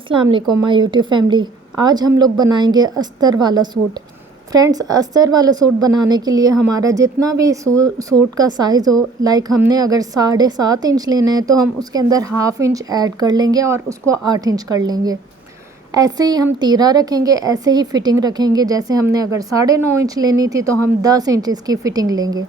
अस्सलाम वालेकुम my YouTube family. आज हम लोग बनाएंगे अस्तर वाला सूट। फ्रेंड्स, अस्तर वाला सूट बनाने के लिए हमारा जितना भी सूट का साइज़ हो, लाइक हमने अगर 7.5 इंच लेना है तो हम उसके अंदर हाफ़ इंच ऐड कर लेंगे और उसको 8 इंच कर लेंगे। ऐसे ही हम तीरा रखेंगे, ऐसे ही फ़िटिंग रखेंगे। जैसे हमने अगर 9.5 इंच लेनी थी तो हम 10 इंच इसकी फ़िटिंग लेंगे।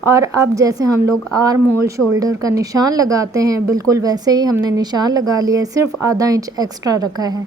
और अब जैसे हम लोग आर्म होल शोल्डर का निशान लगाते हैं, बिल्कुल वैसे ही हमने निशान लगा लिया है, सिर्फ आधा इंच एक्स्ट्रा रखा है।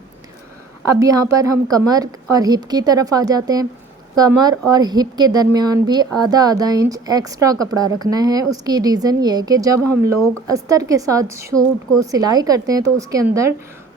अब यहाँ पर हम कमर और हिप की तरफ आ जाते हैं। कमर और हिप के दरमियान भी आधा आधा इंच एक्स्ट्रा कपड़ा रखना है। उसकी रीज़न ये है कि जब हम लोग अस्तर के साथ सूट को सिलाई करते हैं तो उसके अंदर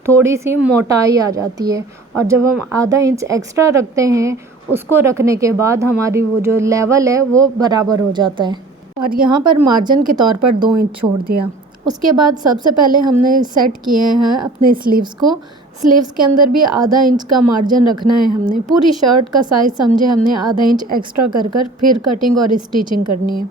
थोड़ी सी मोटाई आ जाती है, और जब हम आधा इंच एक्स्ट्रा रखते हैं उसको रखने के बाद हमारी वो जो लेवल है वो बराबर हो जाता है। और यहाँ पर मार्जिन के तौर पर 2 इंच छोड़ दिया। उसके बाद सबसे पहले हमने सेट किए हैं अपने स्लीव्स को। स्लीव्स के अंदर भी आधा इंच का मार्जिन रखना है हमने। पूरी शर्ट का साइज़ समझे हमने आधा इंच एक्स्ट्रा कर फिर कटिंग और स्टिचिंग करनी है।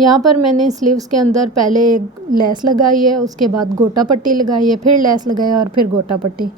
यहाँ पर मैंने स्लीव्स के अंदर पहले एक लेस लगाई है, उसके बाद गोटा पट्टी लगाई है, फिर लेस लगाया और फिर गोटा पट्टी।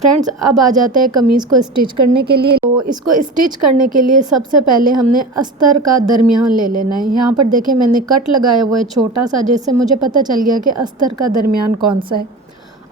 फ्रेंड्स, अब आ जाते हैं कमीज़ को स्टिच करने के लिए। तो इसको स्टिच करने के लिए सबसे पहले हमने अस्तर का दरमियान ले लेना है। यहाँ पर देखें मैंने कट लगाया हुआ है छोटा सा, जिससे मुझे पता चल गया कि अस्तर का दरमियान कौन सा है।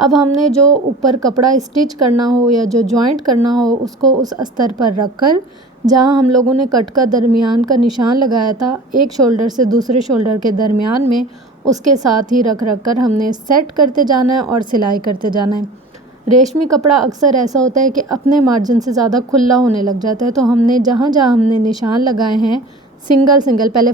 अब हमने जो ऊपर कपड़ा स्टिच करना हो या जो जॉइंट करना हो उसको उस अस्तर पर रख कर, जहाँ हम लोगों ने कट का दरमियान का निशान लगाया था एक शोल्डर से दूसरे शोल्डर के दरमियान में, उसके साथ ही रख कर हमने सेट करते जाना है और सिलाई करते जाना है। रेशमी कपड़ा अक्सर ऐसा होता है कि अपने मार्जिन से ज़्यादा खुला होने लग जाता है, तो हमने जहाँ जहाँ हमने निशान लगाए हैं सिंगल सिंगल पहले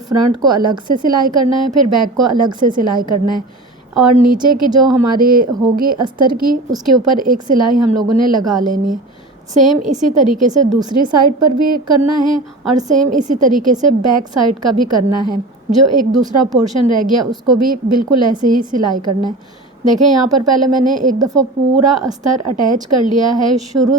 फ्रंट को अलग से सिलाई करना है, फिर बैक को अलग से सिलाई करना है, और नीचे की जो हमारी होगी अस्तर की उसके ऊपर एक सिलाई हम लोगों ने लगा लेनी है। सेम इसी तरीके से दूसरी साइड पर भी करना है और सेम इसी तरीके से बैक साइड का भी करना है। जो एक दूसरा पोर्शन रह गया उसको भी बिल्कुल ऐसे ही सिलाई करना है। देखें यहाँ पर पहले मैंने एक दफ़ा पूरा अस्तर अटैच कर लिया है, शुरू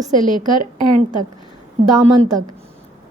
से लेकर एंड तक, दामन तक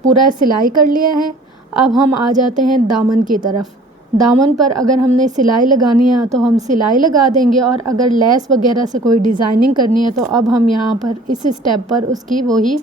पूरा सिलाई कर लिया है। अब हम आ जाते हैं दामन की तरफ। दामन पर अगर हमने सिलाई लगानी है तो हम सिलाई लगा देंगे, और अगर लेस वगैरह से कोई डिज़ाइनिंग करनी है तो अब हम यहाँ पर इस स्टेप पर उसकी वही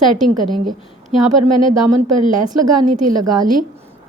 सेटिंग करेंगे। यहाँ पर मैंने दामन पर लेस लगानी थी, लगा ली।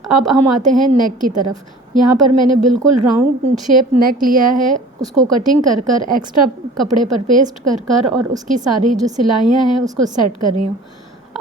अब हम आते हैं नेक की तरफ। यहाँ पर मैंने बिल्कुल राउंड शेप नेक लिया है, उसको कटिंग कर एक्स्ट्रा कपड़े पर पेस्ट कर और उसकी सारी जो सिलाइयाँ हैं उसको सेट कर रही हूँ।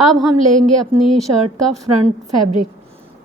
अब हम लेंगे अपनी शर्ट का फ्रंट फैब्रिक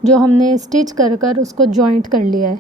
जो हमने स्टिच कर उसको जॉइंट कर लिया है।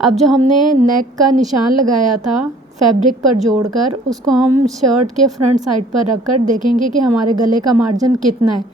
अब जो हमने नेक का निशान लगाया था फैब्रिक पर जोड़कर, उसको हम शर्ट के फ्रंट साइड पर रखकर देखेंगे कि हमारे गले का मार्जिन कितना है।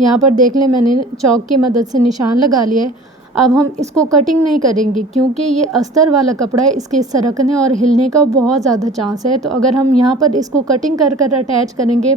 यहाँ पर देख लें मैंने चौक की मदद से निशान लगा लिया है। अब हम इसको कटिंग नहीं करेंगे क्योंकि ये अस्तर वाला कपड़ा है, इसके सरकने और हिलने का बहुत ज़्यादा चांस है। तो अगर हम यहाँ पर इसको कटिंग कर अटैच करेंगे,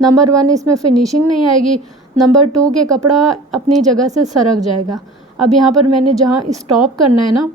नंबर 1 इसमें फिनिशिंग नहीं आएगी, नंबर 2 के कपड़ा अपनी जगह से सरक जाएगा। अब यहाँ पर मैंने जहाँ स्टॉप करना है ना,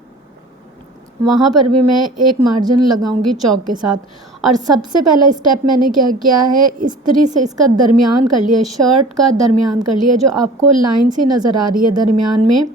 वहाँ पर भी मैं एक मार्जिन लगाऊंगी चौक के साथ। और सबसे पहला स्टेप मैंने क्या किया है, इस्त्री से इसका दरमियान कर लिया, शर्ट का दरमियान कर लिया। जो आपको लाइन सी नज़र आ रही है दरमियान में,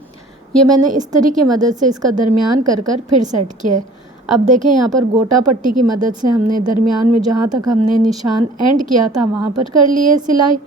ये मैंने इस्त्री की मदद से इसका दरमियान कर फिर सेट किया है। अब देखें यहाँ पर गोटा पट्टी की मदद से हमने दरमियान में जहाँ तक हमने निशान एंड किया था वहाँ पर कर लिए सिलाई,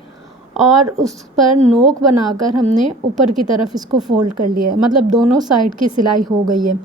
और उस पर नोक बनाकर हमने ऊपर की तरफ इसको फोल्ड कर लिया है। मतलब दोनों साइड की सिलाई हो गई है।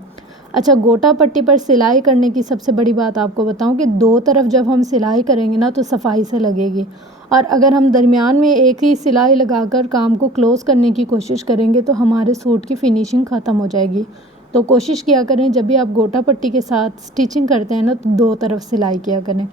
अच्छा, गोटा पट्टी पर सिलाई करने की सबसे बड़ी बात आपको बताऊं कि दो तरफ जब हम सिलाई करेंगे ना तो सफाई से लगेगी, और अगर हम दरमियान में एक ही सिलाई लगाकर काम को क्लोज़ करने की कोशिश करेंगे तो हमारे सूट की फिनिशिंग ख़त्म हो जाएगी। तो कोशिश किया करें जब भी आप गोटा पट्टी के साथ स्टिचिंग करते हैं ना तो दो तरफ सिलाई किया करें।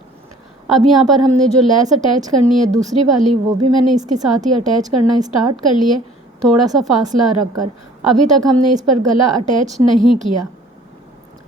अब यहाँ पर हमने जो लेस अटैच करनी है दूसरी वाली, वो भी मैंने इसके साथ ही अटैच करना स्टार्ट कर लिए, थोड़ा सा फासला रख कर। अभी तक हमने इस पर गला अटैच नहीं किया।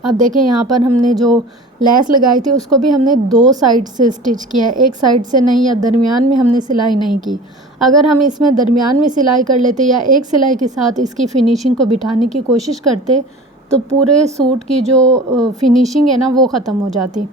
अब देखें यहाँ पर हमने जो लेस लगाई थी उसको भी हमने दो साइड से स्टिच किया है, एक साइड से नहीं, या दरमियान में हमने सिलाई नहीं की। अगर हम इसमें दरमियान में सिलाई कर लेते या एक सिलाई के साथ इसकी फ़िनिशिंग को बिठाने की कोशिश करते तो पूरे सूट की जो फिनिशिंग है ना वो ख़त्म हो जाती।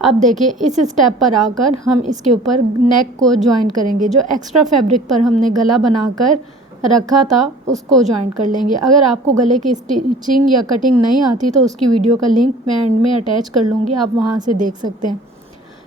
अब देखिए इस स्टेप पर आकर हम इसके ऊपर नेक को ज्वाइन करेंगे। जो एक्स्ट्रा फैब्रिक पर हमने गला बनाकर रखा था उसको जॉइंट कर लेंगे। अगर आपको गले की स्टिचिंग या कटिंग नहीं आती तो उसकी वीडियो का लिंक मैं एंड में अटैच कर लूँगी, आप वहाँ से देख सकते हैं।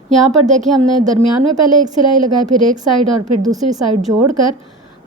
यहाँ पर देखिए हमने दरमियान में पहले एक सिलाई लगाई, फिर एक साइड और फिर दूसरी साइड जोड़कर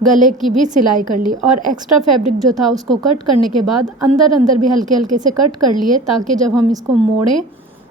गले की भी सिलाई कर ली और एक्स्ट्रा फैब्रिक जो था उसको कट करने के बाद अंदर अंदर भी हल्के हल्के से कट कर लिए, ताकि जब हम इसको मोड़ें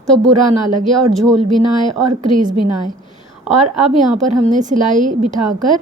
तो बुरा ना लगे और झोल भी ना आए और क्रीज भी ना आए। और अब यहाँ पर हमने सिलाई बिठाकर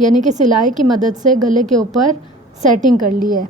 यानी कि सिलाई की मदद से गले के ऊपर सेटिंग कर ली है।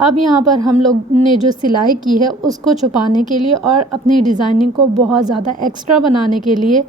अब यहाँ पर हम लोग ने जो सिलाई की है उसको छुपाने के लिए और अपनी डिज़ाइनिंग को बहुत ज़्यादा एक्स्ट्रा बनाने के लिए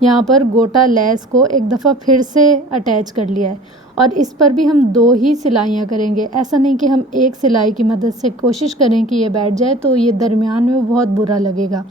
यहाँ पर गोटा लेस को एक दफ़ा फिर से अटैच कर लिया है और इस पर भी हम 2 ही सिलाइयाँ करेंगे। ऐसा नहीं कि हम एक सिलाई की मदद से कोशिश करें कि ये बैठ जाए, तो ये दरमियान में बहुत बुरा लगेगा।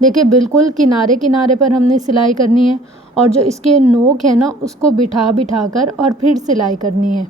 देखिए बिल्कुल किनारे किनारे पर हमने सिलाई करनी है और जो इसके नोक है ना उसको बिठा कर और फिर सिलाई करनी है।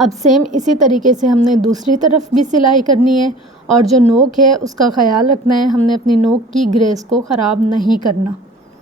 अब सेम इसी तरीके से हमने दूसरी तरफ भी सिलाई करनी है और जो नोक है उसका ख़याल रखना है, हमने अपनी नोक की ग्रेस को ख़राब नहीं करना।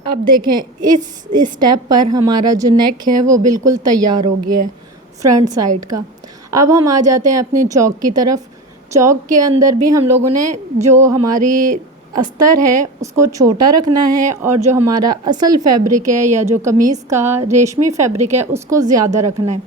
अब देखें इस स्टेप पर हमारा जो नेक है वो बिल्कुल तैयार हो गया है फ्रंट साइड का। अब हम आ जाते हैं अपनी चौक की तरफ। चौक के अंदर भी हम लोगों ने जो हमारी अस्तर है उसको छोटा रखना है और जो हमारा असल फैब्रिक है या जो कमीज़ का रेशमी फैब्रिक है उसको ज़्यादा रखना है।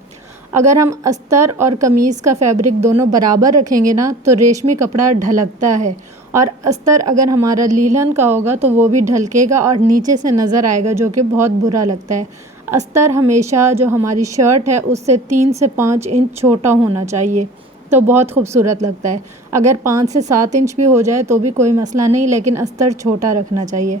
अगर हम अस्तर और कमीज़ का फैब्रिक दोनों बराबर रखेंगे ना तो रेशमी कपड़ा ढलकता है और अस्तर अगर हमारा लीलन का होगा तो वो भी ढलकेगा और नीचे से नज़र आएगा, जो कि बहुत बुरा लगता है। अस्तर हमेशा जो हमारी शर्ट है उससे 3 से 5 इंच छोटा होना चाहिए, तो बहुत खूबसूरत लगता है। अगर 5 से 7 इंच भी हो जाए तो भी कोई मसला नहीं, लेकिन अस्तर छोटा रखना चाहिए।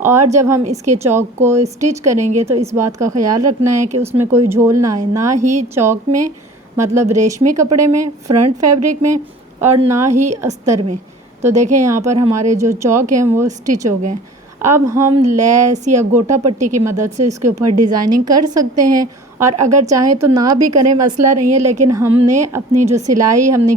और जब हम इसके चौक को स्टिच करेंगे तो इस बात का ख़याल रखना है कि उसमें कोई झोल ना आए, ना ही चौक में मतलब रेशमी कपड़े में फ्रंट फैब्रिक में और ना ही अस्तर में। तो देखें यहाँ पर हमारे जो चौक हैं वो स्टिच हो गए। अब हम लेस या गोटा पट्टी की मदद से इसके ऊपर डिज़ाइनिंग कर सकते हैं और अगर चाहें तो ना भी करें, मसला नहीं है, लेकिन हमने अपनी जो सिलाई हमने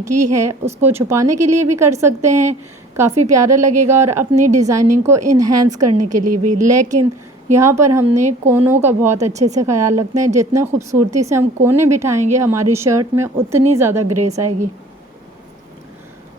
की है उसको छुपाने के लिए भी कर सकते हैं, काफ़ी प्यारा लगेगा और अपनी डिज़ाइनिंग को इन्हेंस करने के लिए भी। लेकिन यहाँ पर हमने कोनों का बहुत अच्छे से ख़याल रखना है। जितना खूबसूरती से हम कोने बिठाएंगे हमारी शर्ट में उतनी ज़्यादा ग्रेस आएगी।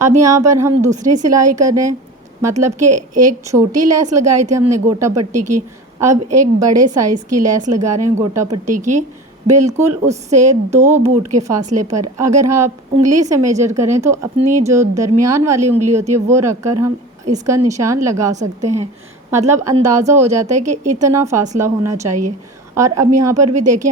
अब यहाँ पर हम दूसरी सिलाई कर रहे हैं, मतलब कि एक छोटी लेस लगाई थी हमने गोटा पट्टी की, अब एक बड़े साइज़ की लेस लगा रहे हैं गोटा पट्टी की, बिल्कुल उससे 2 बूट के फासले पर। अगर आप उंगली से मेजर करें तो अपनी जो दरमियान वाली उंगली होती है वो रख कर हम इसका निशान लगा सकते हैं, मतलब अंदाज़ा हो जाता है कि इतना फ़ासला होना चाहिए। और अब यहाँ पर भी देखिए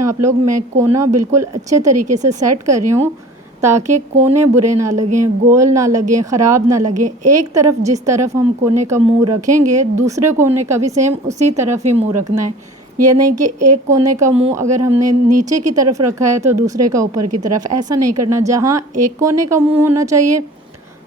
आप लोग, मैं कोना बिल्कुल अच्छे तरीके से सेट कर रही हूँ ताकि कोने बुरे ना लगें, गोल ना लगें, ख़राब ना लगें। एक तरफ जिस तरफ हम कोने का मुंह रखेंगे दूसरे कोने का भी सेम उसी तरफ ही मुंह रखना है। ये नहीं कि एक कोने का मुंह अगर हमने नीचे की तरफ रखा है तो दूसरे का ऊपर की तरफ, ऐसा नहीं करना। जहाँ एक कोने का मुंह होना चाहिए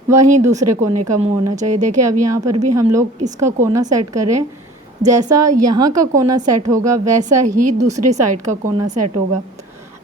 वहीं दूसरे कोने का मुंह होना चाहिए। देखिए अब यहाँ पर भी हम लोग इसका कोना सेट करें, जैसा यहाँ का कोना सेट होगा वैसा ही दूसरी साइड का कोना सेट होगा।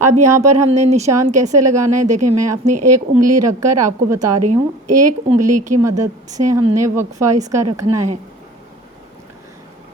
अब यहाँ पर हमने निशान कैसे लगाना है, देखें मैं अपनी एक उंगली रखकर आपको बता रही हूँ। एक उंगली की मदद से हमने वक्फा इसका रखना है।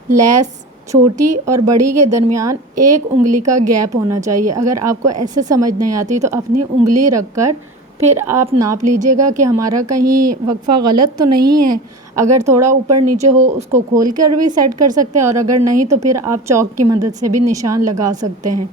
लेस छोटी और बड़ी के दरमियान एक उंगली का गैप होना चाहिए। अगर आपको ऐसे समझ नहीं आती तो अपनी उंगली रखकर फिर आप नाप लीजिएगा कि हमारा कहीं वक्फा गलत तो नहीं है। अगर थोड़ा ऊपर नीचे हो उसको खोल कर भी सेट कर सकते हैं और अगर नहीं तो फिर आप चौक की मदद से भी निशान लगा सकते हैं।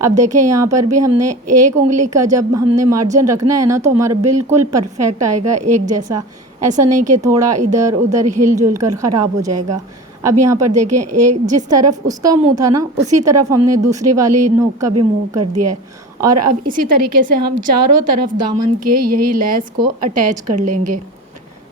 अब देखें यहाँ पर भी हमने एक उंगली का जब हमने मार्जिन रखना है ना तो हमारा बिल्कुल परफेक्ट आएगा एक जैसा, ऐसा नहीं कि थोड़ा इधर उधर हिल जुल कर ख़राब हो जाएगा। अब यहाँ पर देखें एक जिस तरफ उसका मुंह था ना उसी तरफ हमने दूसरी वाली नोक का भी मुंह कर दिया है और अब इसी तरीके से हम चारों तरफ दामन के यही लेस को अटैच कर लेंगे।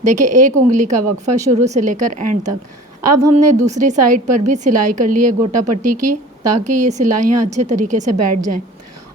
देखिए एक उंगली का वक्फा शुरू से लेकर एंड तक। अब हमने दूसरी साइड पर भी सिलाई कर ली है गोटा पट्टी की, ताकि ये सिलाइयाँ अच्छे तरीके से बैठ जाएं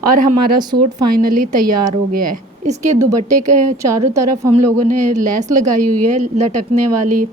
और हमारा सूट फाइनली तैयार हो गया है। इसके दुपट्टे के चारों तरफ हम लोगों ने लेस लगाई हुई है लटकने वाली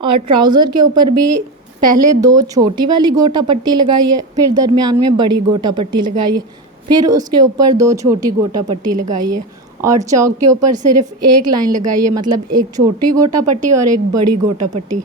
और ट्राउज़र के ऊपर भी पहले 2 छोटी वाली गोटा पट्टी लगाई है, फिर दरमियान में बड़ी गोटा पट्टी लगाई है, फिर उसके ऊपर 2 छोटी गोटा पट्टी लगाई है और चौक के ऊपर सिर्फ एक लाइन लगाई है, मतलब एक छोटी गोटा पट्टी और एक बड़ी गोटा पट्टी।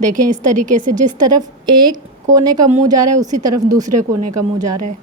देखें इस तरीके से जिस तरफ एक कोने का मुंह जा रहा है उसी तरफ दूसरे कोने का मुंह जा रहा है।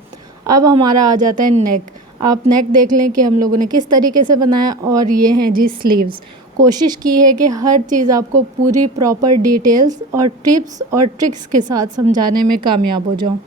अब हमारा आ जाता है नेक। आप नेक देख लें कि हम लोगों ने किस तरीके से बनाया। और ये हैं जी स्लीव्स। कोशिश की है कि हर चीज़ आपको पूरी प्रॉपर डिटेल्स और टिप्स और ट्रिक्स के साथ समझाने में कामयाब हो जाऊँ।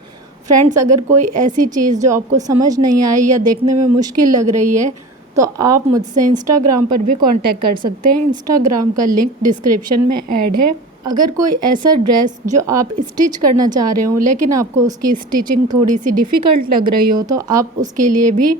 फ्रेंड्स, अगर कोई ऐसी चीज़ जो आपको समझ नहीं आई या देखने में मुश्किल लग रही है तो आप मुझसे इंस्टाग्राम पर भी कांटेक्ट कर सकते हैं। इंस्टाग्राम का लिंक डिस्क्रिप्शन में ऐड है। अगर कोई ऐसा ड्रेस जो आप स्टिच करना चाह रहे हो लेकिन आपको उसकी स्टिचिंग थोड़ी सी डिफ़िकल्ट लग रही हो तो आप उसके लिए भी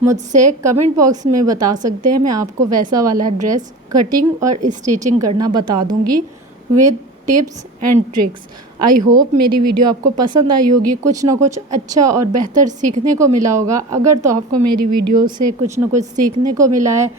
मुझसे कमेंट बॉक्स में बता सकते हैं। मैं आपको वैसा वाला ड्रेस कटिंग और स्टिचिंग करना बता दूंगी with tips and tricks. I hope मेरी वीडियो आपको पसंद आई होगी, कुछ ना कुछ अच्छा और बेहतर सीखने को मिला होगा। अगर तो आपको मेरी वीडियो से कुछ ना कुछ सीखने को मिला है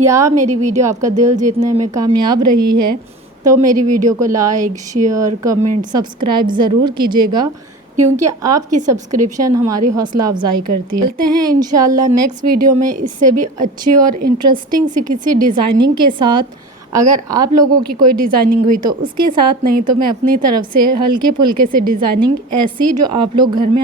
या मेरी वीडियो आपका दिल जीतने में कामयाब रही है तो मेरी वीडियो को लाइक, शेयर, कमेंट, सब्सक्राइब ज़रूर कीजिएगा, क्योंकि आपकी सब्सक्रिप्शन हमारी हौसला अफजाई करती है। चलते हैं इंशाल्लाह नेक्स्ट वीडियो में इससे भी अच्छी और इंटरेस्टिंग सी किसी डिज़ाइनिंग के साथ। अगर आप लोगों की कोई डिज़ाइनिंग हुई तो उसके साथ, नहीं तो मैं अपनी तरफ से हल्के फुल्के से डिज़ाइनिंग ऐसी जो आप लोग घर में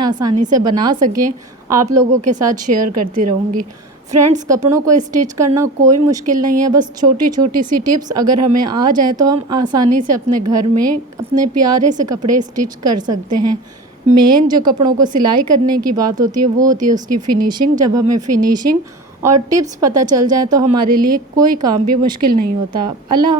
आसानी से बना सकें आप लोगों के साथ शेयर करती रहूँगी। फ्रेंड्स, कपड़ों को स्टिच करना कोई मुश्किल नहीं है, बस छोटी छोटी सी टिप्स अगर हमें आ जाए तो हम आसानी से अपने घर में अपने प्यारे से कपड़े स्टिच कर सकते हैं। मेन जो कपड़ों को सिलाई करने की बात होती है वो होती है उसकी फ़िनिशिंग। जब हमें फ़िनिशिंग और टिप्स पता चल जाए तो हमारे लिए कोई काम भी मुश्किल नहीं होता। अल्लाह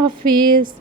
हाफिज़।